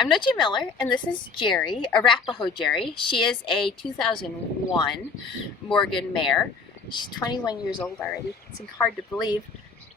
I'm Nochi Miller, and this is Jerry, Arapaho Jerry. She is a 2001 Morgan mare. She's 21 years old already. It's hard to believe.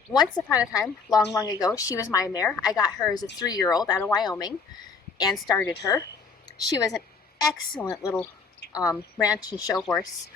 Once upon a time, long, long ago, she was my mare. I got her as a 3-year-old out of Wyoming and started her. She was an excellent little ranch and show horse.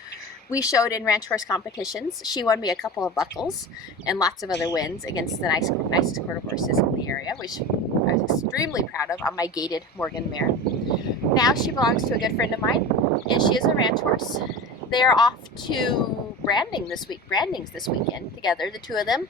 We showed in ranch horse competitions. She won me a couple of buckles and lots of other wins against the nicest quarter horses in the area, which I was extremely proud of on my gaited Morgan mare. Now she belongs to a good friend of mine, and she is a ranch horse. They are off to brandings this weekend together, the two of them,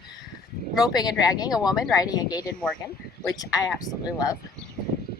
roping and dragging a woman riding a gaited Morgan, which I absolutely love.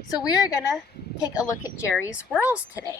So we are gonna take a look at Jerry's Whorls today.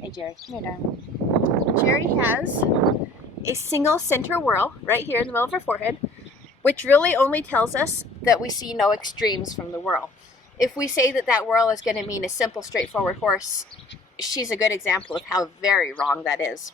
Hey Jerry, come here, darling. Jerry has a single center whorl right here in the middle of her forehead, which really only tells us that we see no extremes from the whorl. If we say that that whorl is going to mean a simple, straightforward horse, she's a good example of how very wrong that is.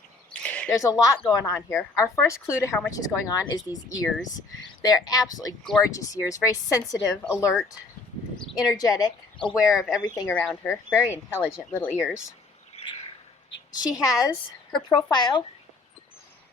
There's a lot going on here. Our first clue to how much is going on is these ears. They're absolutely gorgeous ears, very sensitive, alert, energetic, aware of everything around her, very intelligent little ears. She has, her profile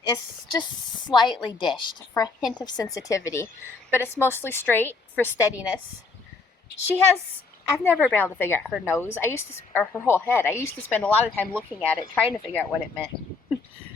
is just slightly dished for a hint of sensitivity, but it's mostly straight for steadiness. She has, I've never been able to figure out her nose, or her whole head. I used to spend a lot of time looking at it, trying to figure out what it meant.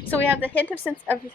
So we have the hint of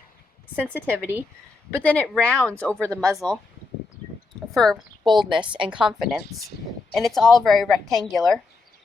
sensitivity, but then it rounds over the muzzle for boldness and confidence. And it's all very rectangular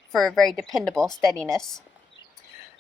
for a very dependable steadiness.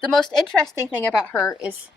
The most interesting thing about her is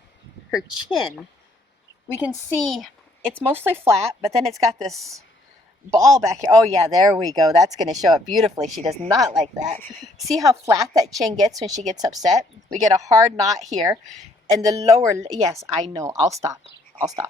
her chin. We can see it's mostly flat, but then it's got this ball back here. Oh yeah, there we go. That's going to show up beautifully. She does not like that. See how flat that chin gets when she gets upset? We get a hard knot here. And the lower, yes, I know. I'll stop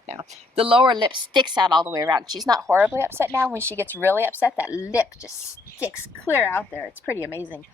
now. The lower lip sticks out all the way around. She's not horribly upset now. When she gets really upset, that lip just sticks clear out there. It's pretty amazing.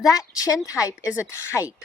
That chin type is a type.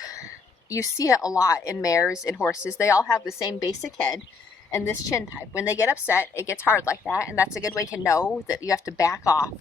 You see it a lot in mares and horses. They all have the same basic head and this chin type. When they get upset, it gets hard like that, and that's a good way to know that you have to back off,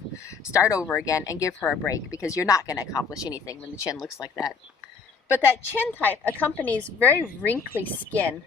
start over again, and give her a break, because you're not going to accomplish anything when the chin looks like that. But that chin type accompanies very wrinkly skin.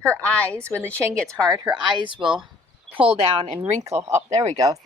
Her eyes, when the chin gets hard, her eyes will pull down and wrinkle. Oh, there we go.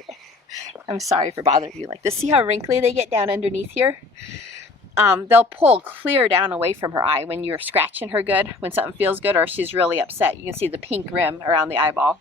I'm sorry for bothering you like this. See how wrinkly they get down underneath here? They'll pull clear down away from her eye when you're scratching her good, when something feels good, or she's really upset. You can see the pink rim around the eyeball.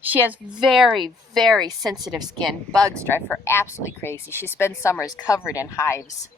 She has very, very sensitive skin. Bugs drive her absolutely crazy. She spends summers covered in hives.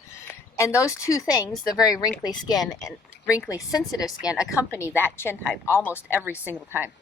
And those two things, the very wrinkly skin and wrinkly sensitive skin, accompany that chin type almost every single time.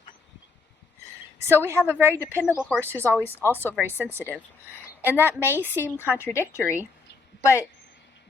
So we have a very dependable horse who's always also very sensitive. And that may seem contradictory, but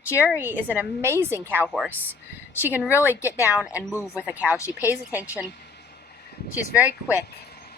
Jerry is an amazing cow horse. She can really get down and move with a cow. She pays attention. She's very quick,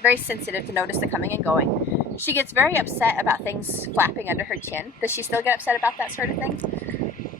very sensitive to notice the coming and going. She gets very upset about things flapping under her chin. Does she still get upset about that sort of thing?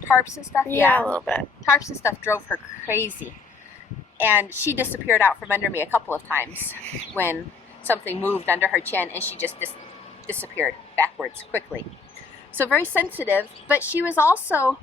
Tarps and stuff? Yeah, a little bit. Tarps and stuff drove her crazy. And she disappeared out from under me a couple of times when something moved under her chin, and she just disappeared backwards quickly. So very sensitive, but she was also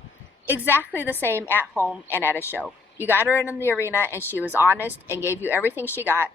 exactly the same at home and at a show. You got her in the arena, and she was honest and gave you everything she got,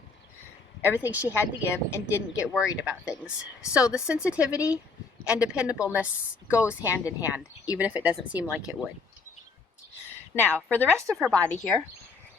everything she had to give, and didn't get worried about things. So the sensitivity and dependableness goes hand in hand, even if it doesn't seem like it would. Now, for the rest of her body here,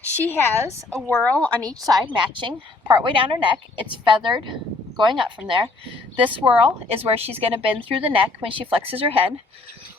she has a whorl on each side matching, partway down her neck. It's feathered, going up from there. This whorl is where she's going to bend through the neck when she flexes her head.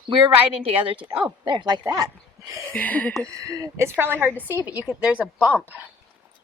We're riding together oh, there, like that. It's probably hard to see, but there's a bump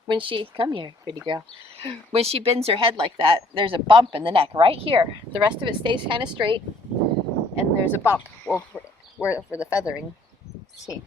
when she, come here, pretty girl. When she bends her head like that, there's a bump in the neck right here. The rest of it stays kind of straight, and there's a bump over the feathering. Let's see.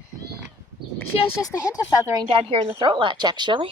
She has just a hint of feathering down here in the throat latch, actually,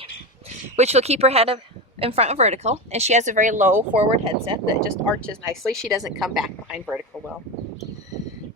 which will keep her head in front of vertical. And she has a very low forward headset that just arches nicely. She doesn't come back behind vertical well.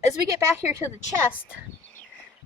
As we get back here to the chest,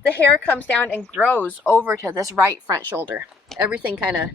the hair comes down and grows over to this right front shoulder. Everything kind of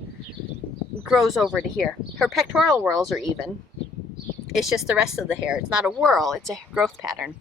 grows over to here. Her pectoral whorls are even. It's just the rest of the hair. It's not a whorl, it's a growth pattern.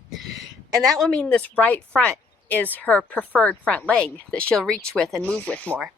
And that will mean this right front is her preferred front leg that she'll reach with and move with more.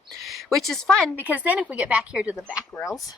Which is fun, because then if we get back here to the back whorls,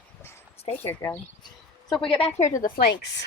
stay here, girlie. So if we get back here to the flanks,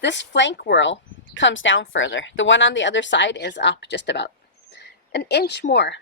this flank whorl comes down further. The one on the other side is up just about an inch more.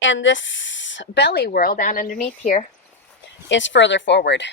And this belly whorl down underneath here is further forward.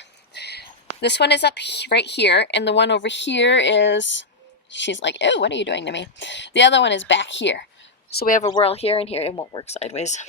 This one is up right here, and the one over here is, she's like, oh, what are you doing to me? The other one is back here. So we have a whorl here and here. It won't work sideways.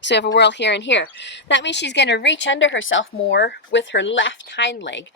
So we have a whorl here and here. That means she's going to reach under herself more with her left hind leg.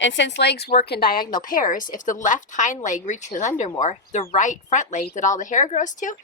And since legs work in diagonal pairs, if the left hind leg reaches under more, the right front leg that all the hair grows to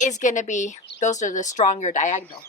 is going to be, those are the stronger diagonal.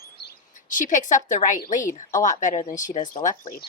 She picks up the right lead a lot better than she does the left lead.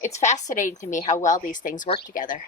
It's fascinating to me how well these things work together.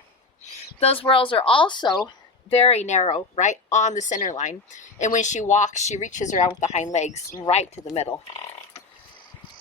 Those whorls are also very narrow, right on the center line. And when she walks, she reaches around with the hind legs right to the middle.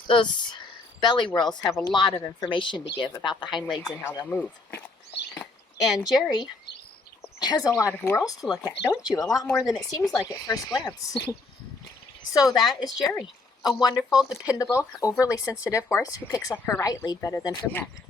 Those belly whorls have a lot of information to give about the hind legs and how they'll move. And Jerry has a lot of whorls to look at, don't you? A lot more than it seems like at first glance. So that is Jerry, a wonderful, dependable, overly sensitive horse who picks up her right lead better than her left.